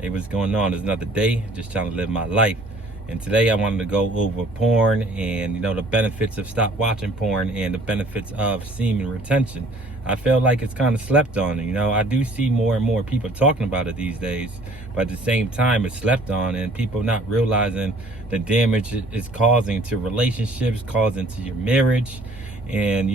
Hey, what's going on? It's another day, just trying to live my life. And today I wanted to go over porn and, the benefits of stop watching porn and the benefits of semen retention. I feel like it's kind of slept on. I do see more and more people talking about it these days, but at the same time, it's slept on and people not realizing the damage it is causing to relationships, causing to your marriage. And,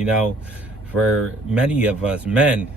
for many of us men,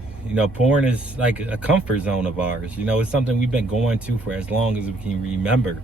porn is like a comfort zone of ours. It's something we've been going to for as long as we can remember.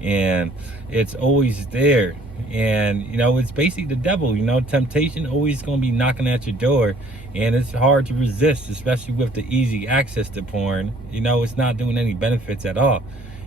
And it's always there. And, it's basically the devil. Temptation always going to be knocking at your door. And it's hard to resist, especially with the easy access to porn. It's not doing any benefits at all.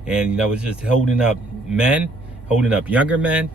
And, it's just holding up men, holding up younger men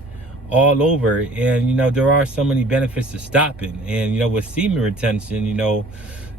all over. And, there are so many benefits to stopping. And, with semen retention,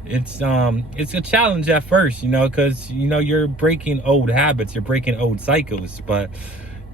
it's a challenge at first, because you're breaking old habits, you're breaking old cycles. But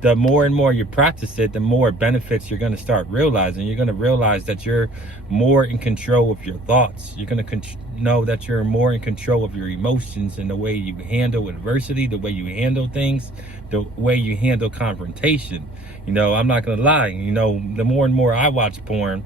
the more and more you practice it, the more benefits you're going to start realizing. You're going to realize that you're more in control of your thoughts. You're going to know that you're more in control of your emotions and the way you handle adversity, the way you handle things, the way you handle confrontation. I'm not going to lie, the more and more I watch porn,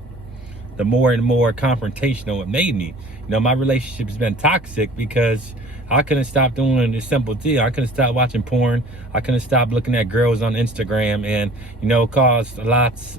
the more and more confrontational it made me. My relationship has been toxic because I couldn't stop doing the simple thing. I couldn't stop watching porn. I couldn't stop looking at girls on Instagram, and, caused lots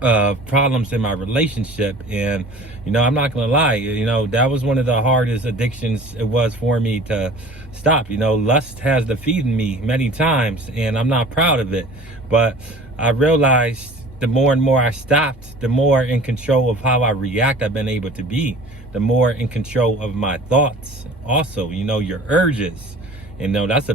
of problems in my relationship. And, I'm not going to lie, that was one of the hardest addictions it was for me to stop. Lust has defeated me many times, and I'm not proud of it. But I realized the more and more I stopped, the more in control of how I react I've been able to be. The more in control of my thoughts. Also, your urges. And that's a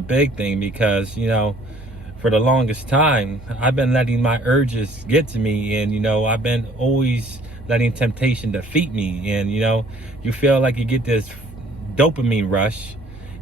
big thing because, for the longest time, I've been letting my urges get to me. And, I've been always letting temptation defeat me. And, you feel like you get this dopamine rush.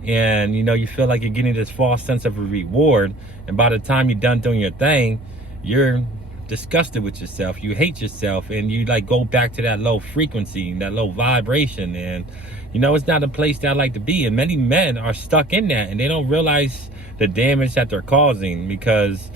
And, you feel like you're getting this false sense of a reward. And by the time you're done doing your thing, you're disgusted with yourself, you hate yourself, and you go back to that low frequency, that low vibration. And it's not a place that I like to be. And many men are stuck in that, and they don't realize the damage that they're causing, because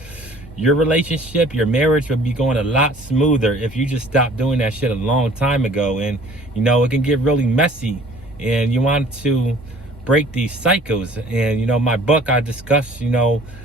your relationship, your marriage would be going a lot smoother if you just stopped doing that shit a long time ago. And it can get really messy, and you want to break these cycles. And my book, I discuss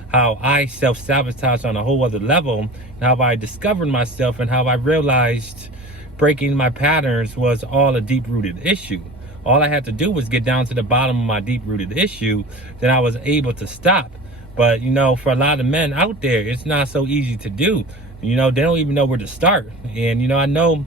how I self-sabotage on a whole other level, and how I discovered myself, and how I realized breaking my patterns was all a deep-rooted issue. All I had to do was get down to the bottom of my deep-rooted issue, then I was able to stop. But for a lot of men out there, it's not so easy to do. They don't even know where to start. And I know,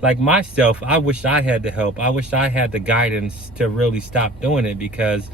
like myself, I wish I had the help. I wish I had the guidance to really stop doing it, because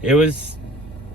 it was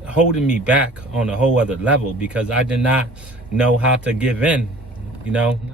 holding me back on a whole other level, because I did not know how to give in.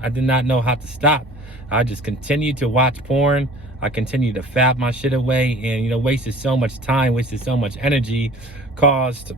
I did not know how to stop. I just continued to watch porn. I continued to fab my shit away, and wasted so much time, wasted so much energy, caused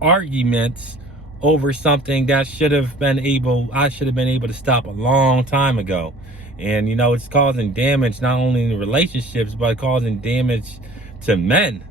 arguments over something that I should have been able to stop a long time ago. And it's causing damage not only in relationships, but causing damage to men.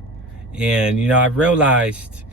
And I realized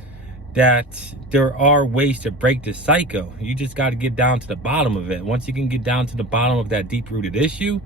that there are ways to break this cycle. You just got to get down to the bottom of it. Once you can get down to the bottom of that deep-rooted issue,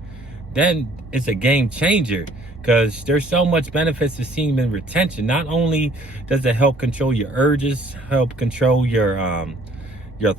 then it's a game changer, because there's so much benefits to semen retention. Not only does it help control your urges, help control your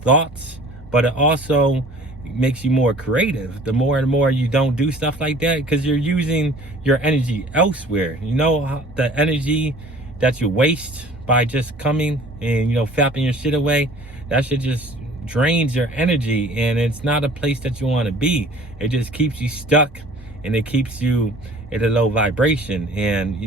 thoughts, but it also makes you more creative. The more and more you don't do stuff like that, because you're using your energy elsewhere. The energy that you waste by just coming and fapping your shit away, that shit just drains your energy, and it's not a place that you want to be. It just keeps you stuck, and it keeps you at a low vibration. And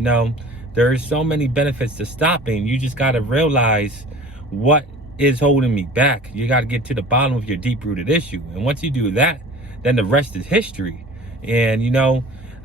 there's so many benefits to stopping. You just got to realize what is holding me back. You got to get to the bottom of your deep-rooted issue. And once you do that, then the rest is history. And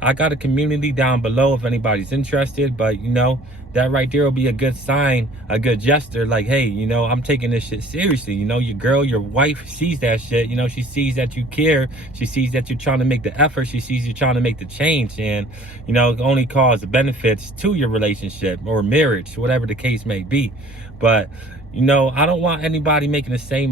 I got a community down below if anybody's interested, but you know, that right there will be a good sign, a good gesture, like, hey, you know, I'm taking this shit seriously. You know, your girl, your wife sees that shit. You know, she sees that you care. She sees that you're trying to make the effort. She sees you trying to make the change, and you know, it only cause benefits to your relationship or marriage, whatever the case may be. But you know, I don't want anybody making the same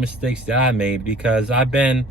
mistakes that I made, because I've been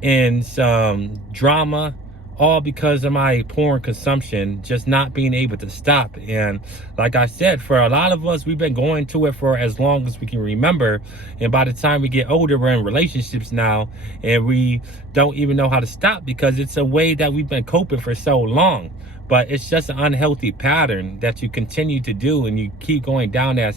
in some drama, all because of my porn consumption, just not being able to stop. And like I said, for a lot of us, we've been going to it for as long as we can remember. And by the time we get older, we're in relationships now, and we don't even know how to stop, because it's a way that we've been coping for so long. But it's just an unhealthy pattern that you continue to do, and you keep going down that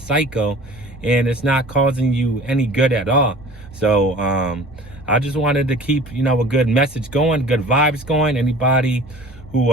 cycle, and it's not causing you any good at all. So I just wanted to keep, you know, a good message going, good vibes going. Anybody who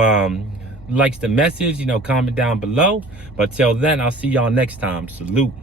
likes the message, you know, comment down below. But till then, I'll see y'all next time. Salute.